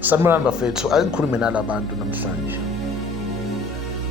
Sanibonani bafethu, angikhulume nalabantu namhlanje.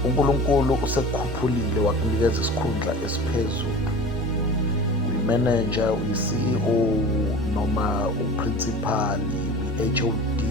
uNkulunkulu usekukhuphulile wakunikeza isikhundla esiphezulu. Uyi-manager, uyi-CEO noma uprincipal, uyi-HOD,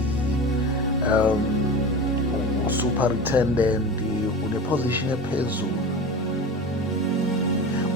usuperintendent, une-position ephezulu.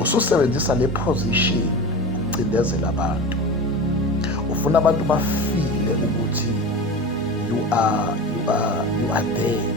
Ususebenzisa le position ukucindezela abantu. Ufuna abantu bafile ukuthi you are there.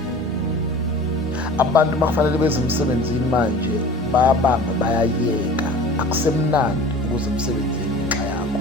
Abantu bakufanele beze emsebenzini manje bayabamba bayayeka. Akusemnandi ukuze emsebenzini ngenxa yakho.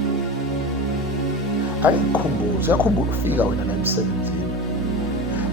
Uyakhumbula ufika wena la emsebenzini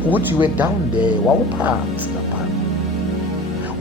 ukuthi you were down there, wawuphansi lapha,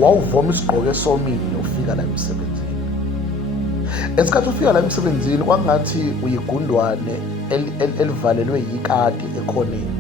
wawuvoma isigqoko esomile ufika la emsebenzini. Esikhathi ufika la emsebenzini kwakungathi uyigundwane elivalelwe yikati ekhoneni.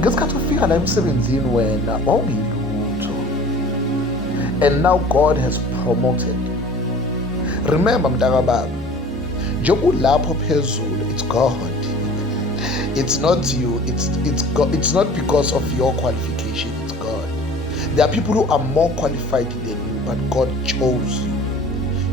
Ngesikhathi ufika la emsebenzini wena wawungilutho, and now God has promoted you. Remember mntakababa, njengokulapho phezulu, it's God. It's not you, it's God. It's not because of your qualification, it's God. There are people who are more qualified than you, but God chose you.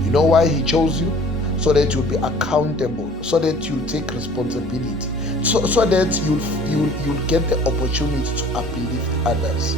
You know why He chose you? So that you'll be accountable, so that you take responsibility, so that you'll get the opportunity to uplift others.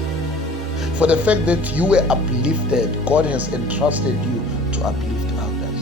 For the fact that you were uplifted, God has entrusted you to uplift others.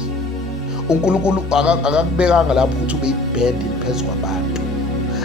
uNkulunkulu akakubekanga lapho ukuthi ube i-burden phezu kwabantu,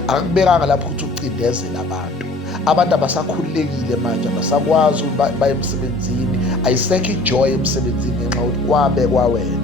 akakubekanga lapho ukuthi ucindezele abantu. Abantu abasakhululekile manje, abasakwazi ukuthi baye emsebenzini, ayisekho ijoy emsebenzini ngenxa yokuthi kwabekwa wena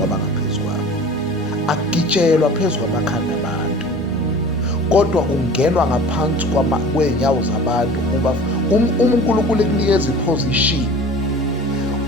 waba ngaphezu kwabo. Akugitshelwa phezu kwamakhanda abantu, kodwa ungenwa ngaphansi kwey'nyawo zabantu. Kuba uNkulunkulu ekunikeza iposition,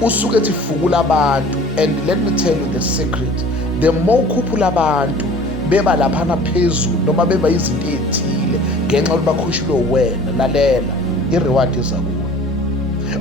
usuke ethi fukula abantu. And let me tell you the secret, the more ukhuphula abantu beba laphana phezulu noma beba izinto ey'thile ngenxa yokuthi bakhushulwe wena, lalela, i-reward iza kuwe.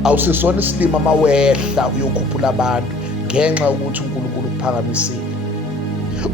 Awusisona isilima uma wehla uyokhuphula abantu ngenxa yokuthi uNkulunkulu ukuphakamisile.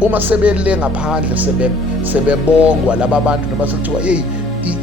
Uma sebele ngaphandle sebebongwa laba bantu noma sekuthiwa hey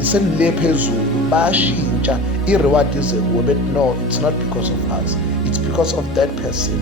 senile phezulu, bayashintsha, i-reward ize kuwe. But no, it's not because of us, it's because of that person.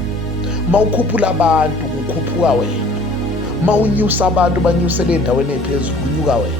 Ma ukhuphula abantu ukhuphuka wena, ma unyusa abantu banyusele endaweni ephezulu unyuka wena.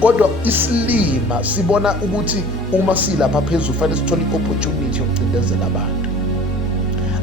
Kodwa isilima sibona ukuthi uma silapha phezulu fanele sithole i-opportunity yokucindezela abantu.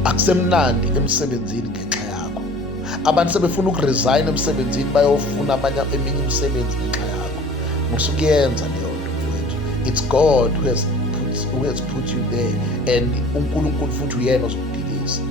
Akusemnandi emsebenzini ngenxa yakho. Abantu sebefuna ukuresign emsebenzini bayofuna eminye imisebenzi ngenxa yakho. Musukuyenza leyo nto mfowethu. It's God who has put you there, and uNkulunkulu futhi uyena ozokudiliza.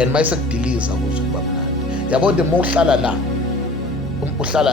And mayise kudiliza kuzokuba mnandi. Yabona uma uhlala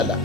la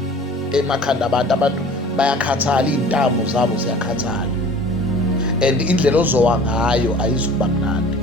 emakhanda abantu bayakhathala, iy'ntamo zabo ziyakhathala, and indlela ozowa ngayo ayizukuba mnandi.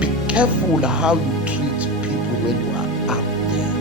Be careful how you treat people when you are up there,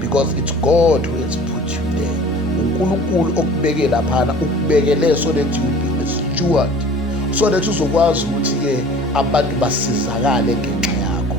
because it's God who has put you there. uNkulunkulu okubeke laphana, ukubekele so that you be a steward, so that uzokwazi ukuthi-ke abantu basizakale ngenxa yakho.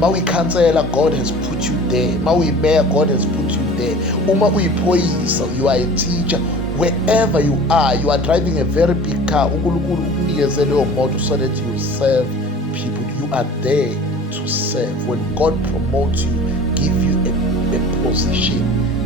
Ma uyikhansela, God has put you there. Ma uyimeya, God has put you there. Uma uyiphoyisa, you are a teacher. Wherever you are driving a very big car, uNkulunkulu ukunikeze leyo moto so that you serve people. You are there to serve. When God promotes you, give you a position,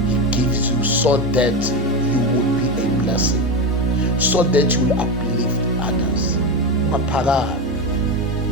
He gives you so that you will be a blessing, so that you will uplift others. Ungaphakami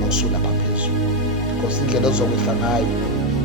mawusulapha phezulu, because indlela ozokwehla ngayo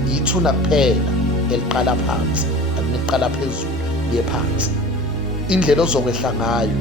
yithuna kuphela eliqala phansi, aliqala phezulu liye phansi. Indlela ozokwehla ngayo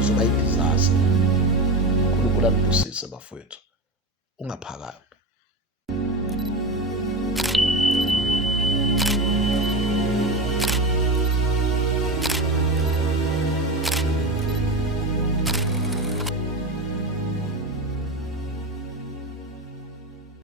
uzoba yi-disaster. uNkulunkulu anibusise bafowethu, ungaphakami.